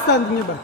yung standing niya ba?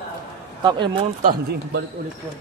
Takin mo, standing. Balik ulit ko.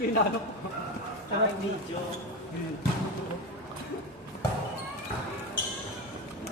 Pinano ko. Ano video?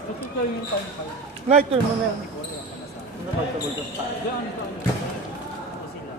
Ito ko yung time 5. Lighter mo na yan. Ano ba ito bultos tayo? Diyan, ito. Sila.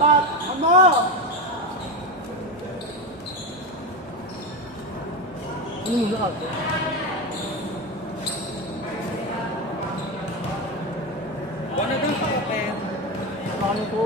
Pat! Ano? Ano muna ako? Wala din sa kape. Ano ko?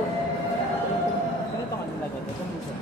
Ganito ka nilagay. Ito mo siya.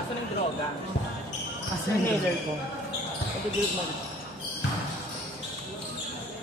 Asan yung droga? Asan yung inhaler ko? Ito gilid mo.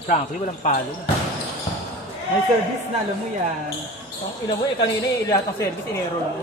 Frankly, walang palo. May service na, alam mo yan. Kung ilan mo, kanina lahat ng service, inero lang mo.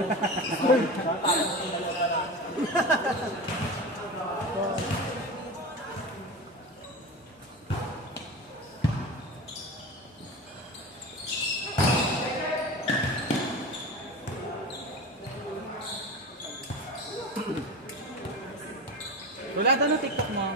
Wala daw ng TikTok mo.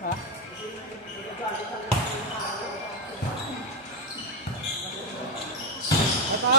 Ha? Ito?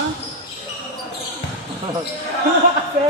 Kasi!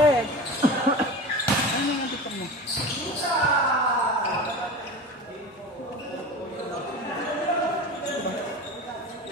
Ano yung TikTok mo?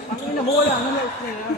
Ang ina mo, wala na like na yan.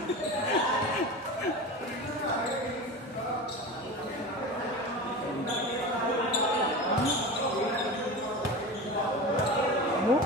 Ano?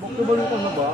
Magkabalo ko na ba?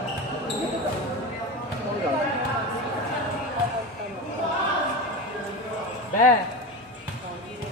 Be!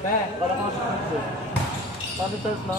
Be! Kala ko sa kanto. Paano test na?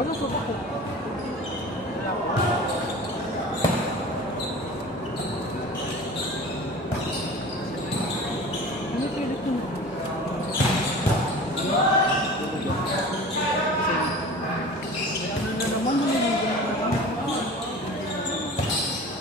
Ano sa ko? Ano pilit mo? Ano na naman yung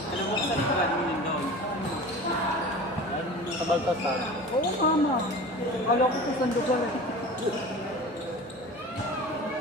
alam mo sa likuan mo yun doon? Sa Baltasar. Oo, mama. Kala ko sa Sandoval eh.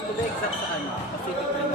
To be exact sa ano? Pacific Rim.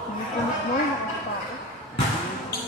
Ang kulit mo, nakakapako.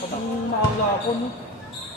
Kapag maawla ako, no?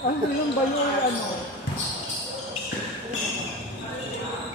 Ano yun ba yung ano?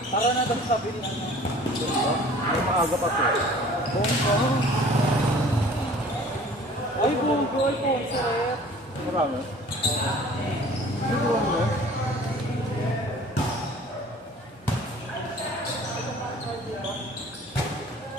Para na daw sabi ni ano? Ay, maaga pa to. Bongga. Ay, bongga. Ay, bongga. Marami. Ay, bongga.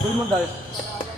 Dul mo dahil.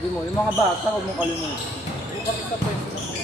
Di mo, yung mga bata, huwag mong kalimutan. Yung kami sa pwesto ng mga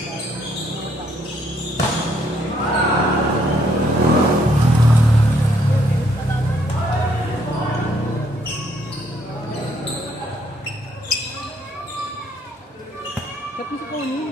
Kat mo sa Pony.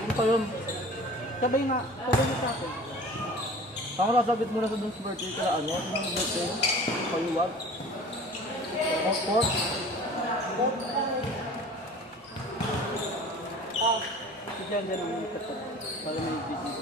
Ano pa yun? Sabay nga sa akin. Ako nasabit mo na sa dun sa birthday ka na ano? Ano yung birthday? Payuwag? Passport? Diyan ang kapat. Para may video ko.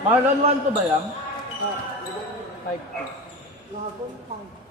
Marlon 1 to ba yan? 5-2.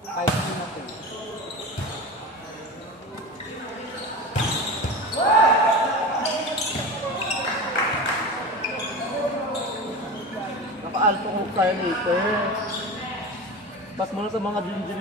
Kahit hindi natin. Naka-alto ko tayo later. Pas muna sa mga din. Hindi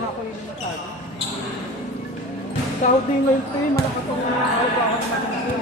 na ako yung masyado. Sahod din ngayon ito eh, malakas ang alabahan natin.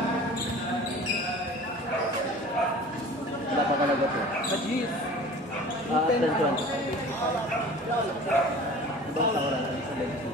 Wala pa talaga ito. Majis. Attention. Ibang tawaran sa Lensi.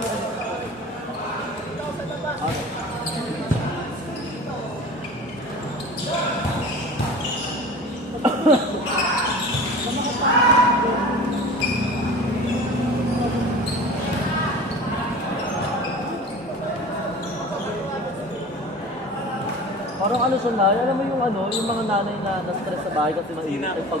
Parang ano siya na, alam mo yung ano, yung mga nanay na na-stress sa bahay kasi mainit ay pag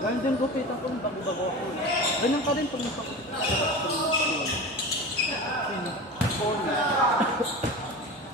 ganyan din gupit ako ng bago-bago ako. Ganyan ka rin pag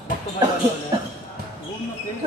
back to my life ulit. Gumot eh.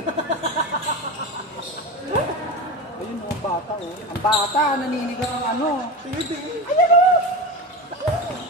Ayun mga bata oh. Ang bata, naninigaw ang ano. Ayan o!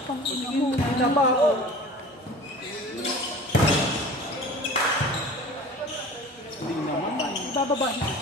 Pang-ina mo, pinaba ako. Hindi naman. Ibababahin lang.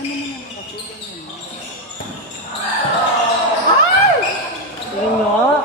Ano mo naman ako? Ay! Tingin nyo nga.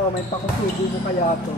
Oh, may pakusubo mo kaya to.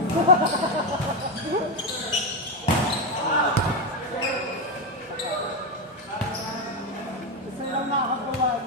Isa lang nakakagawa.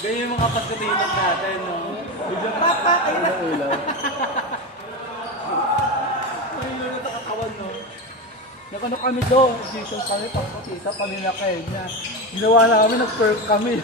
Ganyan yung mga pagkatinan natin, no? Biglang Papa! Ayun na ulam. ayun na nakakawan, no? Nagano kami doon, dito kami, pagkakita kami na Kenya. Ginawa namin, nag-perk kami.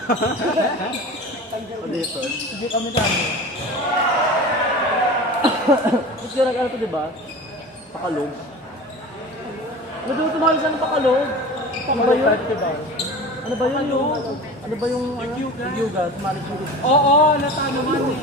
Dito? Hindi kami dami. Gusto yung nag-ano to, diba? Pakalog. Naduto namin sa pakalog. Ano ba yun? Ano ba yun yung... Ano ba yung... Yuga? Sumali yung yuga. Oo, nasa naman eh.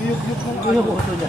Yug-yug ng ano ko niya.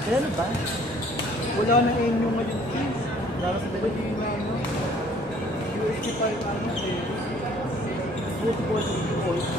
Kaya ano ba? Wala na inyo ngayon. Lalo sa dito na ano. USD pa yung ano eh. Buti po sa USD.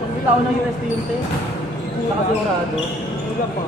Pag bitaw ng USD yun te. Nakasigurado. Wala pa.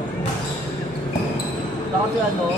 Kasi ano?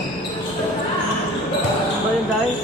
Ba yun guys?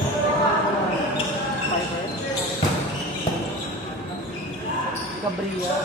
Cabrilla.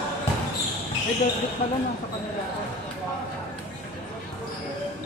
May dagdag pala na sa kanila.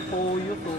Poyo to.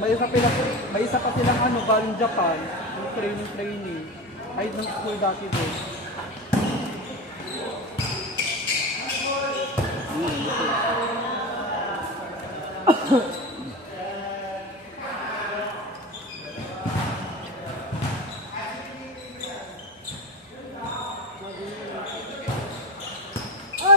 May isa pa silang ano, galing Japan. Yung training. Kahit ng school dati doon.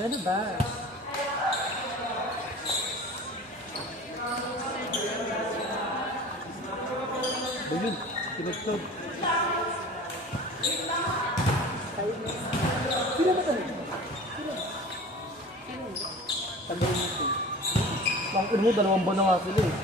Ano ba? Ayun, tinagtog. Sino ba tayo? Tanggalin mo ito. Langkin mo, 2 buwan na nga sila eh.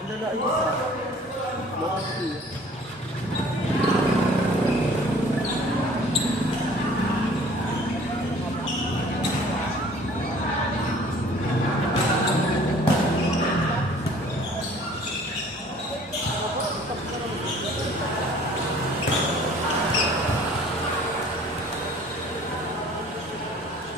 Ang lalaki isa. Bakit siya?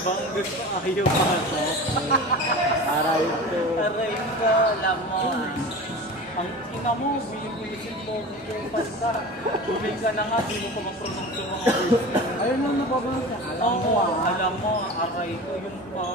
Bang gusto ayaw pa ako. Aray ito. Aray ko, lamon. Ang ina mo, binibisin mo kung basta. Buming ka na nga, di mo pa ma-pronounce yung mga words. Ayun lang nababanggit niya. Alam mo Oo, ah. alam mo, aray ko, yun pa.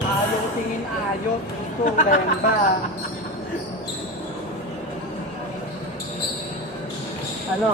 Ayaw tingin ayot. Gusto bemba. Ano?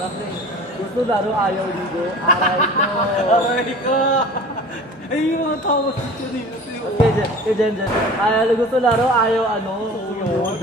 Rafi, gusto laro ayaw ligo. Aray ko. Aray ko! Ay, yung mga tawas dito dito. Okay, Jen. Ayaw gusto laro ayaw ano. Suyod.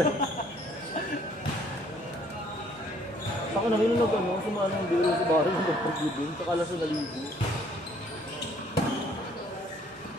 Ako nakinunog ano, sumano yung biro si Baro ng pag-ibig. Saka alas na naligo.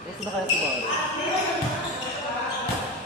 Gusto na kaya si Baro?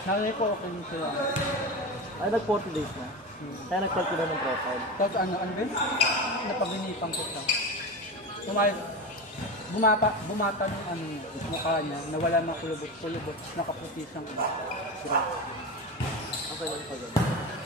Nakikita ko okay yung sila. Ay, nag-40 days na. Kaya nag-start ko na ng profile. Tapos ano din? Napabinipan ko siya. Bumata ng ano niya, mukha niya, nawala ng kulubot, nakaputi siyang grass. Okay lang pa dyan.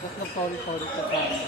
Tapos nag-sorry sa kanya.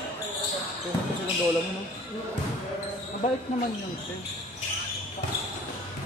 Kaya kasi ng dola mo, no? Mabait naman yun siya.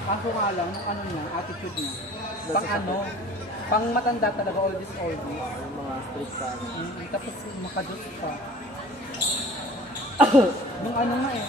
Kaso nga lang, yung ano niya, attitude niya. Pang matanda talaga, all this. Yung mga street ka. Tapos makadot pa. Nung ano nga eh,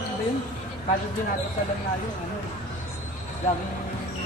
ano ba yun? College din natin sa lang nga yun, ano eh. Laging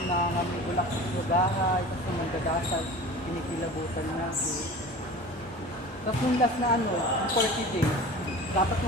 nangamigulak sa bahay, tapos yung nagdadasal, kinikilabutan na. Tapos yung last na ano, yung 40 days, dapat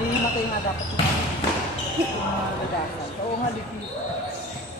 may matay nga dapat yung nagdadasal. Oo nga, Liki.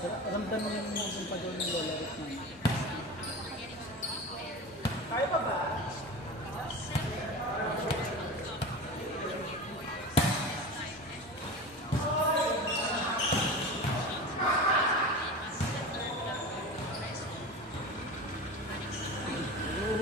Ramdam mo yung mga pa doon ng Lola Ruth naman. Kaya pa ba?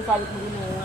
Salit mo rin eh.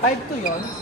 Five to yun.